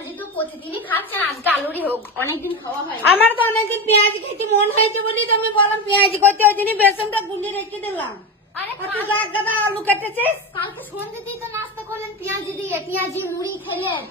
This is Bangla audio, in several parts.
পেঁয়াজি তো প্রতিদিনই খাচ্ছেন, আজকে আলুরই হোক, অনেকদিন খাওয়া হয়। আমার তো অনেকদিন পেঁয়াজি খেতে মন হয়েছে বলি তো আমি বললাম পেঁয়াজি করতে, ওই জন্য বেসনটা গুঁজে রেখে দিলাম। আরে তুই তো এক গাদা আলু কেটেছিস, কালকে সন্ধ্যেতেই তো নাস্তা করলেন পেঁয়াজি দিয়ে, পেঁয়াজি মুড়ি খেলেন।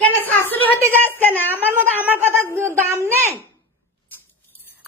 কেন শাশুড়ি হতে যাস কেন? আমার মতো আমার কথা দাম নেই?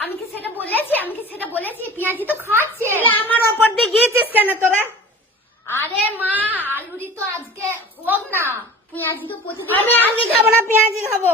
আমি কি সেটা বলেছি? পেঁয়াজি তো খাচ্ছে। আমার ওপর দিয়ে গিয়েছিস কেন তোরা? আরে মা, আলুরি তো আজকে হোক না, পেঁয়াজি তো প্রতিদিন। আমি আলু খাবো না, পেঁয়াজি খাবো।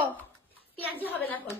পেঁয়াজি হবে না এখন।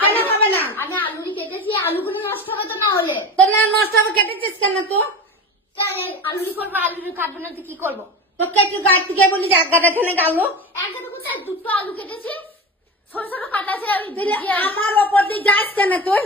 কেন হবে না? আমি আলুরি কেটেছি, আলুগুলো নষ্ট হবে তো না হলে। তোর না নষ্ট হবে, কেটেছিস কেন তো? আলুরি করবো, আলুরি কাটবো না তো কি করবো? তো কেটে গাছ থেকে বলি যে এক গাদা খেলে আলু একটা কোথায় দুটো আলু কেটেছি, ছোট ছোট কাটা আছে। আমার ওপর দিয়ে যাস কেন তুই?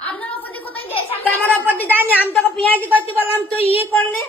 আপনার ওপর দিয়ে কোথায় দিয়েছে? আমার ওপর দিয়ে যায়নি, আমি তোকে পেঁয়াজি করতে বললাম তুই করলে।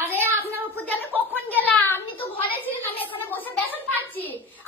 আরে আপনার উপর দিয়ে আমি কখন গেলাম? আপনি তো ঘরে ছিলেন, আমি এখানে বসে বেসন পাচ্ছি।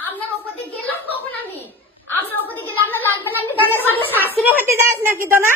আপনার উপর দিয়ে গেলাম কখন আমি? আপনার উপর দিয়ে গেলে আপনার লাগবে না? তাহলে শাশুড়ি হতে যাস নাকি তো না?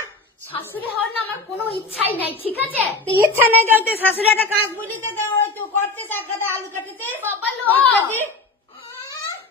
শাশুড়ি হওয়ার না আমার কোনো ইচ্ছাই নাই, ঠিক আছে? তুই ইচ্ছা নেই তো তুই শাশুড়ি একটা কাজ বলি তো ওই তুই করছিস এক গাদা আলু কেটেছিস। বাবা লো,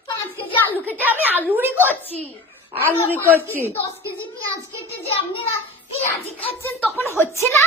5 কেজি আলু কেটে আমি আলুরি করছি। 10 কেজি পেঁয়াজ কেটে যে আপনারা পেঁয়াজি খাচ্ছেন তখন হচ্ছে না?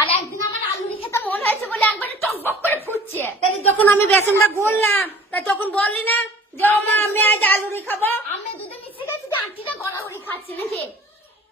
আর একদিন আমার আলুরি খেতে মন হয়েছে বলে একবারে টকবক করে ফুটছে। তাহলে যখন আমি বেসনটা বললাম তাই তখন বললি না যে ও মা আমি আজ আলুরি খাবো? আমি দুধে মিশে গেছি যে আঁটিটা গড়াগড়ি খাচ্ছে নাকি?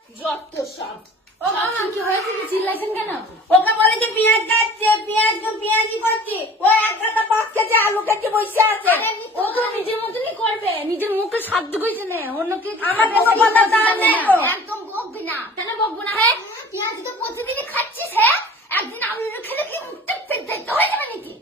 যত সব। ও মামা কি হয়েছে, চিল্লাইছেন কেন? ওকে বলে যে পেঁয়াজ কাটছে, পেঁয়াজি করছে, ও এক গাদা 5 কেজি আলু কেটে বসে আছে। ও তো নিজের মতনই করবে, নিজের মুখে শব্দ কইছে না, অন্য কি আমার কোনো কথা দাম নেই তো। একদম বকবি না। কেন বকবো না? হ্যাঁ, পেঁয়াজি তো প্রতিদিনই খাচ্ছিস। হ্যাঁ, একদিন আলু খেলে কি মুখটা পেটে হয়ে যাবে নাকি?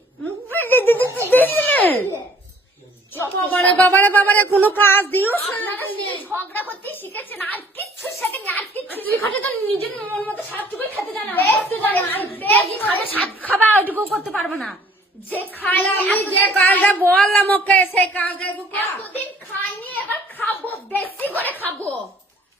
বাবারে কোনো কাজ দিও আপনারা শুধু ঝগড়া করতে শিখেছেন, আর কিচ্ছু শেখেনি, আর কিচ্ছু। তুই খাটে তো নিজের মন মতো স্বাদটুকুই খেতে জানা, করতে জানা, আর বেশি খাবে স্বাদ খাবা ওইটুকু করতে পারবে না। যে খাই আমি যে কাজটা বললাম ওকে সেই কাজটা এতদিন খাইনি, এবার খাবো, বেশি করে খাবো।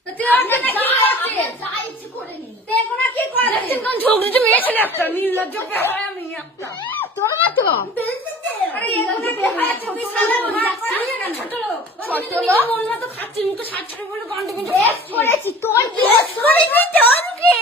তুই ওকে না কি করছিস? যা ইচ্ছে করে নি। দেখো না কি করছিস? কোন ঝগড়া মেয়ে ছেলে একটা নির্লজ্জ বেহায়া আমি একটা। তোর মতো আরে এগুলো বেহায়া ছবি সালা ছোট লোক মন মতো খাচ্ছি, মুখে 60 বলে গন্ড কিন্তু বেশ করেছি। তোর বেশ করেছি তোরকে।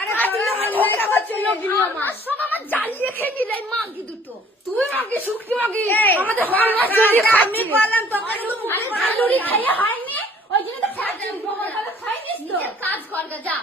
আরে ঝগড়া করছিল আমার সব আমার জ্বালিয়ে খেয়ে নিলে মাগি দুটো। তুই মাগি শুকতি মাগি আমাদের হাড় চুরি আমি বললাম তোকে আলুরি খাইয়ে হয়নি, ওই জন্য তো খাচ্ছি। ভাবে খাইনিস তো, কাজ কর গা, যা।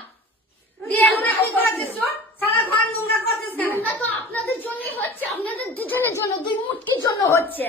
দিয়ে এগুলো কি করছিস তুই? সারা ঘর নোংরা করছিস কেন? নোংরা তো আপনাদের জন্যই হচ্ছে, আপনাদের দুজনের জন্য, দুই মুটকির জন্য হচ্ছে।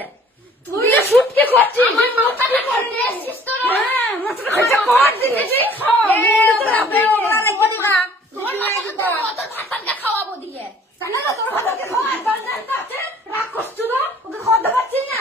তুই ফুটকে করছিস, আমার মাথাটা করতে এসেছিস তোরা। হ্যাঁ, মাথাটা খরচা কর দিয়েছিস। ওরা রেখে দিবা। তোর মাথাটা তো অত ভাতারকে খাওয়াবো দিয়ে। জানা না তোর ভাতারকে খাওয়া দরকার আছে? রাগ করছিস না? ওকে খাওয়াতে পারছিস না?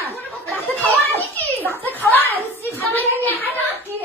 রাতে খাওয়া নাকি? রাতে খাওয়া আনছিস আমি নেহানা কি?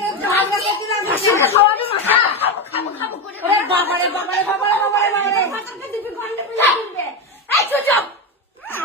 তোর ঝগড়া করছিলাম মাথাটা খাওয়াবে মাথা। খাবো করে। ওরে বাবারে ভাতারকে দিবি গন্ডে ফেলে দিবে। এই চুপ।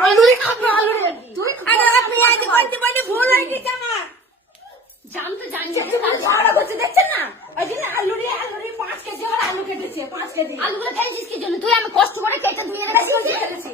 আলুরি খাবো, আলুরি। তুই আরে ওরা পেঁয়াজি করতে বলি ভুল হয়ে গেছে আমার। জানতে জানি ঝগড়া করছে দেখছেন না? ওই জন্য আলুরি 5 কেজি ওর আলু কেটেছে 5 কেজি। আলুগুলো ফেলেছিস কি জন্য? তুই আমি কষ্ট করে কেটে ধুয়ে বেশি রেখেছি। করে কেটেছি।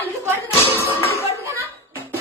আলুগুলো করতে না, করতে না।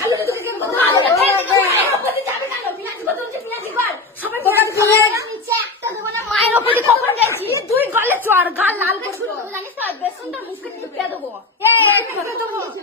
আলুটা তুই কেন করতে আলুগুলো ফেলে দিবি, হবে? মায়ের ওপর দিয়ে যাবে কেন? পেঁয়াজি কত হচ্ছে, পেঁয়াজি কর। সবাই তোরা পেঁয়াজি নিচে একটা দেবো না, মায়ের ওপর দিয়ে কখন গেছি? তুই গলে চড়, গাল লাল করে ছুটে দেবো, জানিস তো? বেসনটা মুখে টিপে দেবো।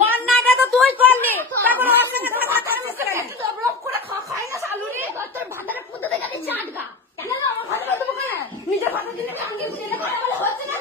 অন্যায়টা তো তুই করলি, তারপর ওর সঙ্গে কথা করছিস কেন? রব করে খাই না আলুরি, তোর ভাতারে পুঁতে গেলে চাটগা। কেন না আমার ভাতারে দেবো কেন? নিজের ভাতার দিনে আমি বুঝে না, কথা বলে হচ্ছে না।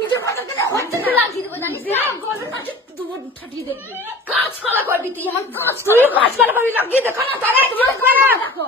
নিজের ভাতার দিনে হচ্ছে না, লাগিয়ে দেবো, জানিস না? গলে কাছে দেবো, ঠাটিয়ে দেখবি। কাজ করা করবি তুই, আমার কাজ তুই কাজ করা করবি, লাগিয়ে দেখো না। তারা তোমার করে দেখো,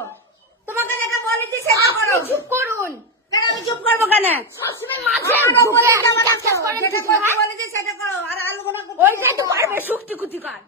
তোমাকে যেটা বলেছি সেটা করো। চুপ করুন। কেন আমি চুপ করবো কেন? সবসময় মাঝে আমারও বলে ঢুকে যেমন ক্যাচ ক্যাচ করেন যেটা কিছু, করতে হ্যাঁ? বলেছি সেটা করো। আর আলুগুলো ওইটাই তো পারবে, শক্তি কুতিকার।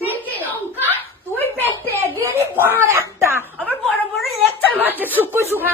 পেটে লঙ্কা, তুই পেটে গেলি বড় একটা, আবার বড় বড় লেকচার মারছে শুকু শুকু।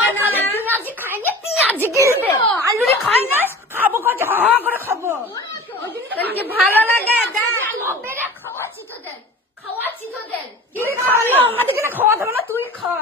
পেঁয়াজি খাইনি, পেঁয়াজি গিলবে। আলুরি খাই না, খাবো কাজ হা করে খাবো। কি ভালো লাগে? লোকেরা খাওয়াচ্ছি তোদের। কি খাওয়ালো? আমাদেরকে না খাওয়া দেবে না, তুই খা।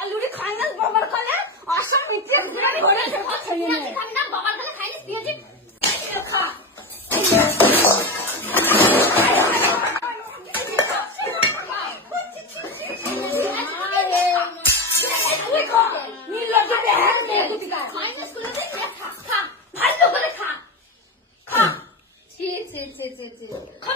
আলুরি খাই না, বাবার কালে আসাম ইতিহাস ঘুরে পেঁয়াজি খাবি না, বাবার কালে খাইনিস পেঁয়াজি।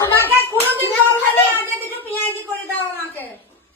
তোমাকে কোনোদিন বলবো না আজকে কিছু পেঁয়াজি করে দাও আমাকে।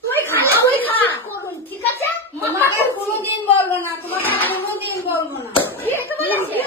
তুই খা, তুই খা। করুন, ঠিক আছে? তোমাকে কোনোদিন বলবো না, তোমাকে কোনোদিন বলবো না। কি হতে বলেছে?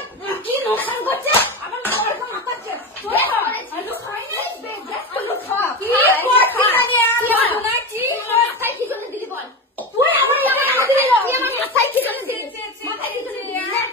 কি নোকসান করছে? আমার বড়কে মাথাচ্ছে। তুই খা। আলু খাই নাই? বেশ, আলু খা। কি করছিস আগে আমি কি বলবো না, কি মাথায় কি জন্য দিলি বল? তুই আমার মাথায় দিলি। তুই আমার মাথায় কি জন্য দিলি? মাথায় কি জন্য দিলি? নে,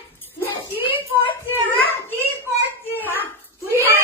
নে। কি করছিস, হ্যাঁ? কি করছিস? খা। তুই খা।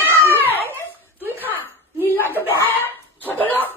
তুই খা। নির্লজ্জ বেহায়া, ছোট লোক।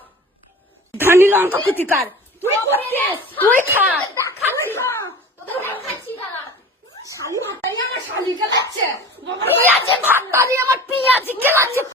ধানি লঙ্কা কুতিকার। তুই করছিস? তুই খা। খাচ্ছি। তোদের খাচ্ছি দাঁড়া। শালি ভাতাই আমার শালিকে লাগছে।